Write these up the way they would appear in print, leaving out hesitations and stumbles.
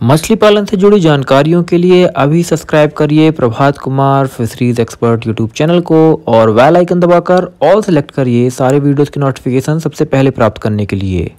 मछली पालन से जुड़ी जानकारियों के लिए अभी सब्सक्राइब करिए Prabhat Kumar fisheries expert YouTube channel को और बेल आइकन दबाकर ऑल सेलेक्ट करिए सारे वीडियोस की नोटिफिकेशन सबसे पहले प्राप्त करने के लिए।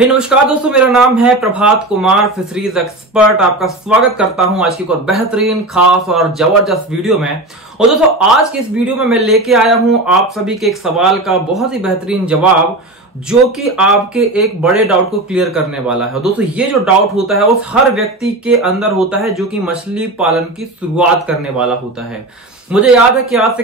नमस्कार दोस्तों, मेरा नाम है प्रभात कुमार फिशरीज एक्सपर्ट। आपका स्वागत करता हूं आज की एक और बेहतरीन, खास और जबरदस्त वीडियो में। और दोस्तों आज के इस वीडियो में मैं लेके आया हूं आप सभी के एक सवाल का बहुत ही बेहतरीन जवाब, जो कि आपके एक बड़े डाउट को क्लियर करने वाला है। दोस्तों ये जो डाउट होता है वो हर व्यक्ति के अंदर होता है जो कि मछली पालन की शुरुआत करने वाला होता है। मुझे याद है कि आज से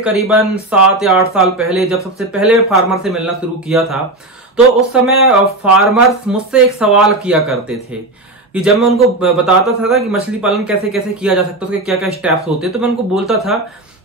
करीबन 7 या 8 साल पहले जब सबसे पहले मैं फार्मर से मिलना शुरू किया था, तो उस समय फार्मर्स मुझसे एक सवाल किया करते थे कि जब मैं उनको बताता था कि मछली पालन कैसे कैसे किया जा सकता है, उसके क्या क्या स्टेप्स होते हैं, तो मैं उनको बोलता था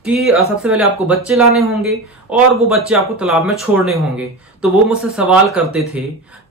कि सबसे पहले आपको बच्चे लाने होंगे और वो बच्चे आपको तालाब में छोड़ने होंगे। तो वो मुझसे सवाल करते थे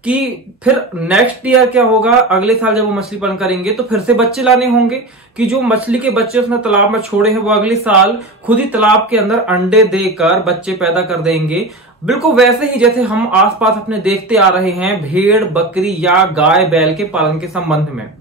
कि फिर नेक्स्ट ईयर क्या होगा, अगले साल जब वो मछली पालन करेंगे तो फिर से बच्चे लाने होंगे कि जो मछली के बच्चे उसने तालाब में छोड़े हैं वो अगले साल खुद ही तालाब के अंदर अंडे देकर बच्चे पैदा कर देंगे। बिल्कुल वैसे ही जैसे हम आसपास अपने देखते आ रहे हैं भेड़, बकरी या गाय बैल के पालन के संबंध में।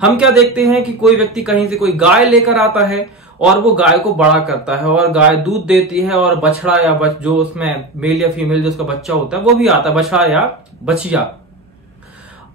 हम क्या देखते हैं कि कोई व्यक्ति कहीं से कोई गाय लेकर आता है और वो गाय को बड़ा करता है और गाय दूध देती है और बछड़ा या जो उसमें मेल या फीमेल जो उसका बच्चा होता है वो भी आता है, बछड़ा या बछिया।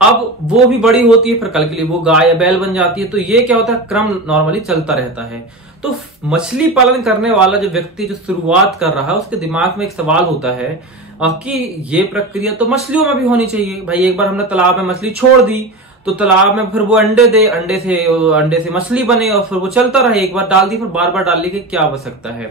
अब वो भी बड़ी होती है, फिर कल के लिए वो गाय या बैल बन जाती है। तो ये क्या होता है, क्रम नॉर्मली चलता रहता है। तो मछली पालन करने वाला जो व्यक्ति जो शुरुआत कर रहा है उसके दिमाग में एक सवाल होता है कि ये प्रक्रिया तो मछलियों में भी होनी चाहिए। भाई एक बार हमने तालाब में मछली छोड़ दी तो तालाब में फिर वो अंडे दे, अंडे से मछली बने और फिर वो चलता रहे। एक बार डाल दी फिर बार बार डालने की क्या आवश्यकता है।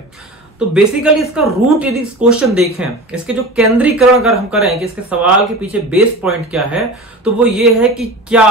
तो बेसिकली इसका रूट यदि क्वेश्चन देखें, इसके जो केंद्रीकरण अगर हम करें कि इसके सवाल के पीछे बेस पॉइंट क्या है, तो वो ये है कि क्या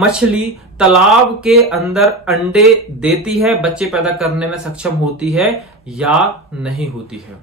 मछली तालाब के अंदर अंडे देती है, बच्चे पैदा करने में सक्षम होती है या नहीं होती है।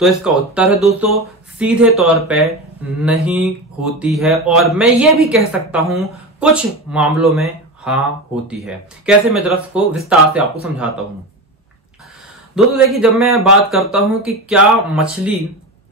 तो इसका उत्तर है दोस्तों सीधे तौर पे नहीं होती है, और मैं ये भी कह सकता हूं कुछ मामलों में हाँ होती है। कैसे, मैं जरा इसको विस्तार से आपको समझाता हूं। दोस्तों देखिए, जब मैं बात करता हूं कि क्या मछली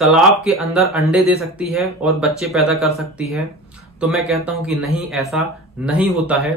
तालाब के अंदर अंडे दे सकती है और बच्चे पैदा कर सकती है, तो मैं कहता हूं कि नहीं, ऐसा नहीं होता है।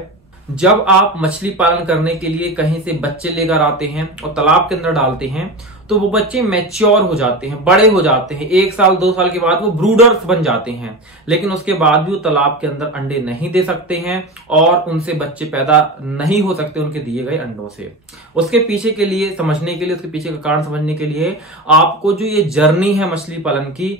जब आप मछली पालन करने के लिए कहीं से बच्चे लेकर आते हैं और तालाब के अंदर डालते हैं तो वो बच्चे मैच्योर हो जाते हैं, बड़े हो जाते हैं। 1 साल 2 साल के बाद वो ब्रूडर्स बन जाते हैं, लेकिन उसके बाद भी वो तालाब के अंदर अंडे नहीं दे सकते हैं और उनसे बच्चे पैदा नहीं हो सकते उनके दिए गए अंडों से। उसके पीछे के लिए समझने के लिए, उसके पीछे का कारण समझने के लिए आपको जो ये जर्नी है मछली पालन की,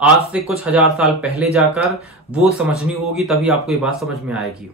आज से कुछ 1000 साल पहले जाकर वो समझनी होगी, तभी आपको ये बात समझ में आएगी।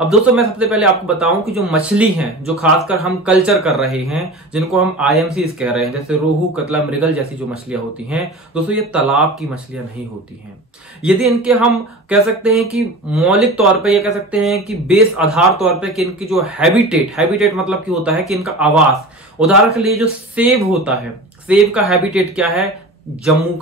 अब दोस्तों मैं सबसे पहले आपको बताऊं कि जो मछली हैं, जो खासकर हम कल्चर कर रहे हैं, जिनको हम IMCs कह रहे हैं, जैसे रोहू, कतला, मृगल जैसी जो मछलियां होती हैं, दोस्तों ये तालाब की मछलियां नहीं होती हैं। यदि इनके हम कह सकते हैं कि मौलिक तौर पे, या कह सकते हैं कि बेस आधार तौर पे, कि इनकी जो हैबिटेट मतलब कि होता है कि इनका आवास, उदाहरण के लिए जो सेब होता है, सेब का हैबिटेट क्या है, जम्मू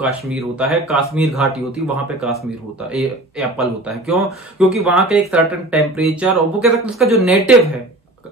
कश्मीर होता है, कश्मीर घाटी होती है, वहां पे कश्मीर होता है, एप्पल होता है। क्यों? क्योंकि वहां का एक सर्टेन टेम्परेचर, और वो कह सकते हैं उसका जो नेटिव है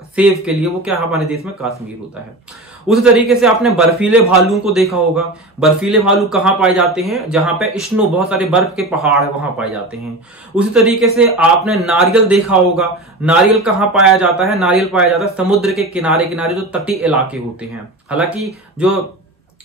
सेब के लिए, वो क्या हमारे देश में कश्मीर होता है। उसी तरीके से आपने बर्फीले भालुओं को देखा होगा। बर्फीले भालू कहां पाए जाते हैं? जहां पे स्नो, बहुत सारे बर्फ के पहाड़ है, वहां पाए जाते हैं। उसी तरीके से आपने नारियल देखा होगा। नारियल कहां पाया जाता है? नारियल पाया जाता है समुद्र के किनारे किनारे, जो तटीय इलाके होते हैं। हालांकि जो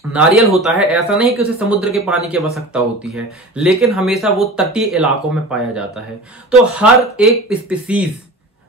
नारियल होता है, ऐसा नहीं कि उसे समुद्र के पानी की आवश्यकता होती है, लेकिन हमेशा वो तटीय इलाकों में पाया जाता है। तो हर एक स्पीसीज,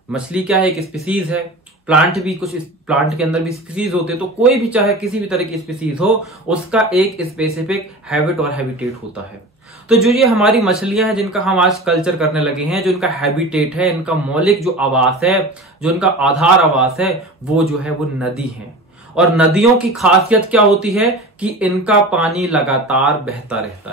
मछली क्या है, एक स्पीसीज है। प्लांट भी, कुछ प्लांट के अंदर भी स्पीसीज होते हैं। तो कोई भी, चाहे किसी भी तरह की स्पीसीज हो, उसका एक स्पेसिफिक हैबिट और हैबिटेट होता है। तो जो ये हमारी मछलियां हैं जिनका हम आज कल्चर करने लगे हैं, जो इनका हैबिटेट है, इनका मौलिक जो आवास है, जो इनका आधार आवास है, वो जो है वो नदी है। और नदियों की खासियत क्या होती है कि इनका पानी लगातार बहता रहता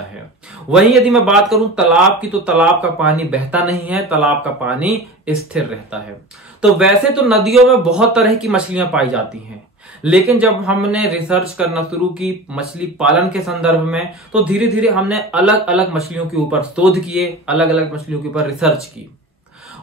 है। वहीं यदि मैं बात करूं तालाब की, तो तालाब का पानी बहता नहीं है, तालाब का पानी स्थिर रहता है। तो वैसे तो नदियों में बहुत तरह की मछलियां पाई जाती हैं, लेकिन जब हमने रिसर्च करना शुरू की मछली पालन के संदर्भ में, तो धीरे धीरे हमने अलग अलग मछलियों के ऊपर शोध किए, अलग अलग मछलियों के ऊपर रिसर्च की,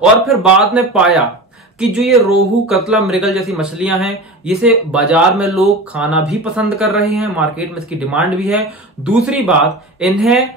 और फिर बाद में पाया कि जो ये रोहू, कतला, मृगल जैसी मछलियां हैं, इसे बाजार में लोग खाना भी पसंद कर रहे हैं, मार्केट में इसकी डिमांड भी है। दूसरी बात, इन्हें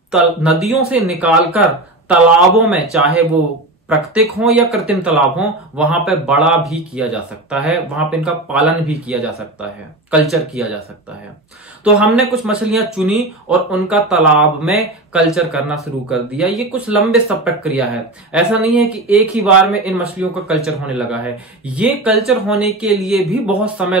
नदियों से निकालकर तालाबों में, चाहे वो प्राकृतिक हो या कृत्रिम तालाब हो, वहां पे बड़ा भी किया जा सकता है, वहां पे इनका पालन भी किया जा सकता है, कल्चर किया जा सकता है। तो हमने कुछ मछलियां चुनी और उनका तालाब में कल्चर करना शुरू कर दिया। ये कुछ लंबे सब प्रक्रिया है, ऐसा नहीं है कि एक ही बार में इन मछलियों का कल्चर होने लगा है। ये कल्चर होने के लिए भी बहुत समय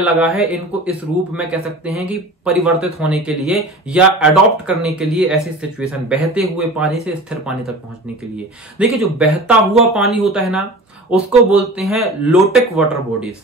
लगा है, इनको इस रूप में कह सकते हैं कि परिवर्तित होने के लिए या अडॉप्ट करने के लिए, ऐसी सिचुएशन, बहते हुए पानी से स्थिर पानी तक पहुंचने के लिए। देखिए, जो बहता हुआ पानी होता है ना, उसको बोलते हैं लोटिक वाटर बॉडीज,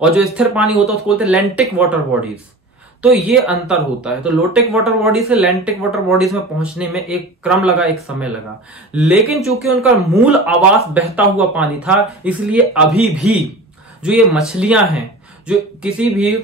और जो स्थिर पानी होता है उसको बोलते हैं लैंटिक वाटर बॉडीज। तो ये अंतर होता है। तो लोटिक वाटर बॉडी से लैंटिक वाटर बॉडीज में पहुंचने में एक क्रम लगा, एक समय लगा, लेकिन चूंकि उनका मूल आवास बहता हुआ पानी था, इसलिए अभी भी जो ये मछलियां हैं, जो किसी भी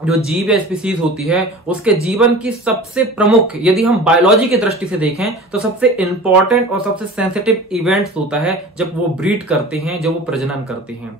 जो जीव या स्पीसीज होती है, उसके जीवन की सबसे प्रमुख, यदि हम बायोलॉजी की दृष्टि से देखें तो सबसे इंपॉर्टेंट और सबसे सेंसिटिव इवेंट्स होता है जब वो ब्रीड करते हैं, जब वो प्रजनन करते हैं।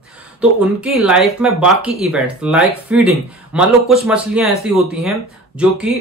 तो उनकी लाइफ में बाकी इवेंट्स लाइक फीडिंग, मान लो कुछ मछलियां ऐसी होती हैं जो कि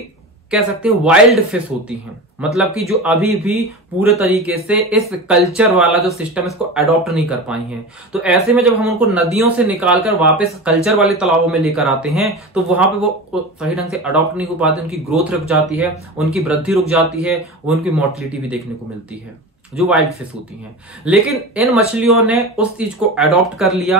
कह सकते हैं वाइल्ड फिश होती हैं, मतलब कि जो अभी भी पूरे तरीके से इस कल्चर वाला जो सिस्टम इसको अडॉप्ट नहीं कर पाई हैं। तो ऐसे में जब हम उनको नदियों से निकालकर वापस कल्चर वाले तालाबों में लेकर आते हैं, तो वहां पे वो सही ढंग से अडॉप्ट नहीं हो पाते, उनकी ग्रोथ रुक जाती है, उनकी वृद्धि रुक जाती है, उनकी मोर्टिलिटी भी देखने को मिलती है, जो वाइल्ड फिश होती हैं। लेकिन इन मछलियों ने उस चीज को अडॉप्ट कर लिया,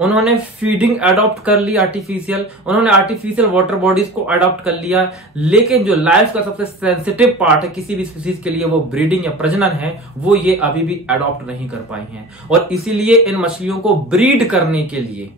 उन्होंने फीडिंग अडॉप्ट कर ली आर्टिफिशियल, उन्होंने आर्टिफिशियल वाटर बॉडीज को अडॉप्ट कर लिया। लेकिन जो लाइफ का सबसे सेंसिटिव पार्ट है किसी भी स्पीसीज के लिए, वो ब्रीडिंग या प्रजनन है, वो ये अभी भी अडॉप्ट नहीं कर पाई हैं। और इसीलिए इन मछलियों को ब्रीड करने के लिए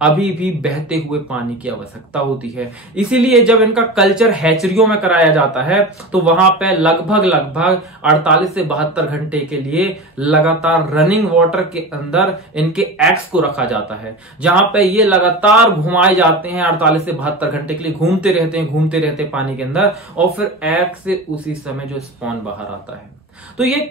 अभी भी बहते हुए पानी की आवश्यकता होती है। इसीलिए जब इनका कल्चर हैचरियों में कराया जाता है, तो वहां पे लगभग 48 से 72 घंटे के लिए लगातार रनिंग वाटर के अंदर इनके एग्स को रखा जाता है, जहां पे ये लगातार घुमाए जाते हैं 48 से 72 घंटे के लिए, घूमते रहते हैं पानी के अंदर, और फिर एग से उसी समय जो स्पॉन बाहर आता है। तो ये एक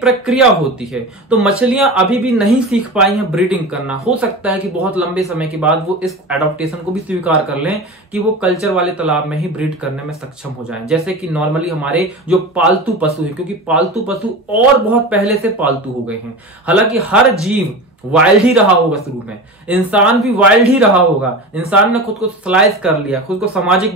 प्रक्रिया होती है। तो मछलियां अभी भी नहीं सीख पाई हैं ब्रीडिंग करना। हो सकता है कि बहुत लंबे समय के बाद वो इस एडॉप्टेशन को भी स्वीकार कर लें कि वो कल्चर वाले तालाब में ही ब्रीड करने में सक्षम हो जाएं, जैसे कि नॉर्मली हमारे जो पालतू पशु है, क्योंकि पालतू पशु और बहुत पहले से पालतू हो गए हैं। हालांकि हर जीव वाइल्ड ही रहा होगा शुरू में, इंसान भी वाइल्ड ही रहा होगा। इंसान ने खुद को सोशलाइज कर लिया, खुद को सामाजिक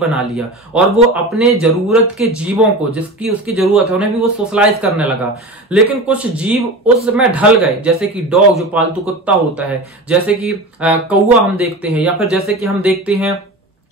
बना लिया, और वो अपने जरूरत के जीवों को, जिसकी उसकी जरूरत है, उन्हें भी वो सोशलाइज करने लगा। लेकिन कुछ जीव उसमें ढल गए, जैसे कि डॉग जो पालतू कुत्ता होता है, जैसे कि कौवा हम देखते हैं, या फिर जैसे कि हम देखते हैं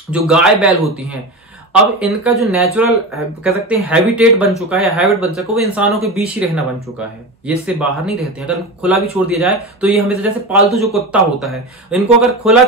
जो गाय बैल होती हैं। अब इनका जो नेचुरल कह सकते हैं हैबिटेट बन चुका है, हैबिट बन चुका है, वो इंसानों के बीच ही रहना बन चुका है। ये इससे बाहर नहीं रहते हैं। अगर खुला भी छोड़ दिया जाए तो ये हमेशा, जैसे पालतू जो कुत्ता होता है, इनको अगर खुला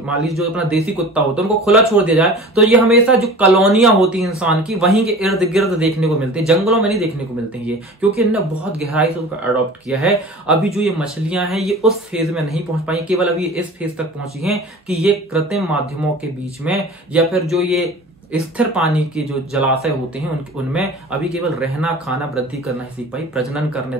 मान लीजिए जो अपना देसी कुत्ता होता है, उनको खुला छोड़ दिया जाए तो ये हमेशा जो कॉलोनियां होती हैं इंसान की, वहीं के इर्द गिर्द देखने को मिलते हैं, जंगलों में नहीं देखने को मिलते हैं ये, क्योंकि इन्होंने बहुत गहराई से उनको अडॉप्ट किया है। अभी जो ये मछलियां हैं, ये उस फेज में नहीं पहुंच पाई, केवल अभी इस फेज तक पहुंची हैं कि ये कृत्रिम माध्यमों के बीच में, या फिर जो ये स्थिर पानी के जो जलाशय होते हैं उनमें अभी केवल रहना, खाना, वृद्धि करना ही सीख पाई, प्रजनन करने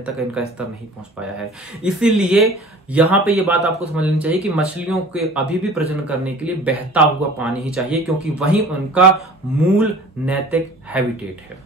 तक इनका स्तर नहीं पहुंच पाया है। इसीलिए यहां पे ये बात आपको समझ लेनी चाहिए कि मछलियों के अभी भी प्रजनन करने के लिए बहता हुआ पानी ही चाहिए, क्योंकि वही उनका मूल नैतिक हैबिटेट है।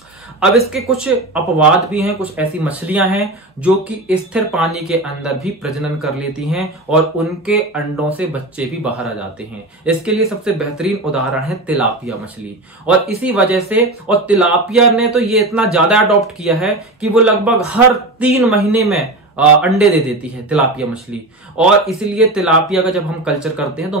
अब इसके कुछ अपवाद भी हैं। कुछ ऐसी मछलियां हैं जो कि स्थिर पानी के अंदर भी प्रजनन कर लेती हैं और उनके अंडों से बच्चे भी बाहर आ जाते हैं। इसके लिए सबसे बेहतरीन उदाहरण है तिलापिया मछली। और इसी वजह से, और तिलापिया ने तो ये इतना ज्यादा अडॉप्ट किया है कि वो लगभग हर 3 महीने में अंडे दे देती है तिलापिया मछली। और इसलिए तिलापिया का जब हम कल्चर करते हैं तो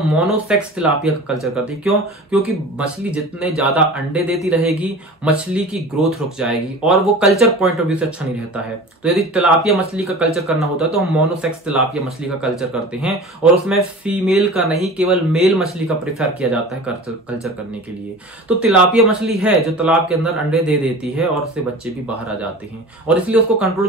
मोनोसेक्स तिलापिया का कल्चर करते हैं। क्यों? क्योंकि मछली जितने ज्यादा अंडे देती रहेगी, मछली की ग्रोथ रुक जाएगी और वो कल्चर पॉइंट ऑफ व्यू से अच्छा नहीं रहता है। तो यदि तिलापिया मछली का कल्चर करना होता है तो हम मोनोसेक्स तिलापिया मछली का कल्चर करते हैं, और उसमें फीमेल का नहीं, केवल मेल मछली का प्रेफर किया जाता है कल्चर करने के लिए। तो तिलापिया मछली है जो तालाब के अंदर अंडे दे देती है और उससे बच्चे भी बाहर आ जाते हैं। और इसलिए उसको कंट्रोल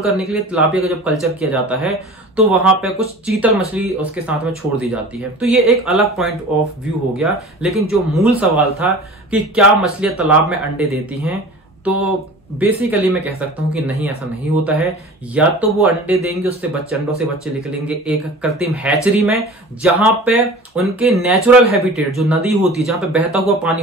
करने के लिए तिलापिया का जब कल्चर किया जाता है तो वहां पे कुछ चीतल मछली उसके साथ में छोड़ दी जाती है। तो ये एक अलग पॉइंट ऑफ व्यू हो गया। लेकिन जो मूल सवाल था कि क्या मछलियां तालाब में अंडे देती हैं, तो बेसिकली मैं कह सकता हूं कि नहीं, ऐसा नहीं होता है। या तो वो अंडे देंगे, उससे अंडों से बच्चे निकलेंगे एक कृत्रिम हैचरी में, जहां पे उनके नेचुरल हैबिटेट जो नदी होती है, जहां पे बहता हुआ पानी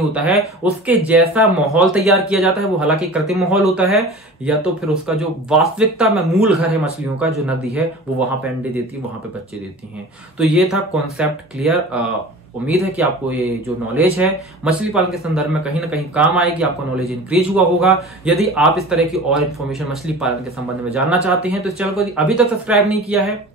होता है, उसके जैसा माहौल तैयार किया जाता है। वो हालांकि कृत्रिम माहौल होता है। या तो फिर उसका जो वास्तविकता में मूल घर है मछलियों का, जो नदी है, वो वहां पे अंडे देती है, वहां पे बच्चे देती हैं। तो ये था कॉन्सेप्ट क्लियर। उम्मीद है कि आपको ये जो नॉलेज है मछली पालन के संदर्भ में कहीं ना कहीं काम आएगी, आपका नॉलेज इंक्रीज हुआ होगा। यदि आप इस तरह की और इन्फॉर्मेशन मछली पालन के संबंध में जानना चाहते हैं तो इस चैनल को अभी तक सब्सक्राइब नहीं किया है,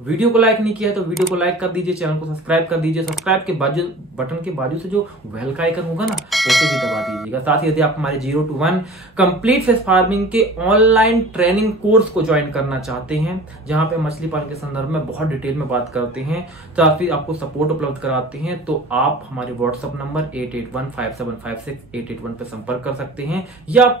वीडियो को लाइक नहीं किया है, तो वीडियो को लाइक कर दीजिए, चैनल को सब्सक्राइब कर दीजिए। सब्सक्राइब के बाजू बटन के बाजू से जो बेल का आइकन होगा ना, उसे भी दबा दीजिएगा। साथ ही यदि आप हमारे 0 to 1 कंप्लीट फिश फार्मिंग के ऑनलाइन ट्रेनिंग कोर्स को ज्वाइन करना चाहते हैं, जहां पे मछली पालन के संदर्भ में बहुत डिटेल में बात करते हैं, काफी आपको सपोर्ट उपलब्ध कराते हैं, तो आप हमारे व्हाट्सएप नंबर 8815756881 पे संपर्क कर सकते हैं, या आप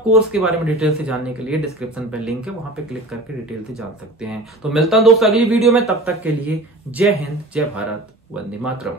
कोर्स के बारे में डिटेल से जानने के लिए डिस्क्रिप्शन पे लिंक है, वहां पे क्लिक करके डिटेल से जान सकते हैं। तो मिलता हूं दोस्तों अगली वीडियो में, तब तक के लिए जय हिंद, जय भारत, वंदे मातरम।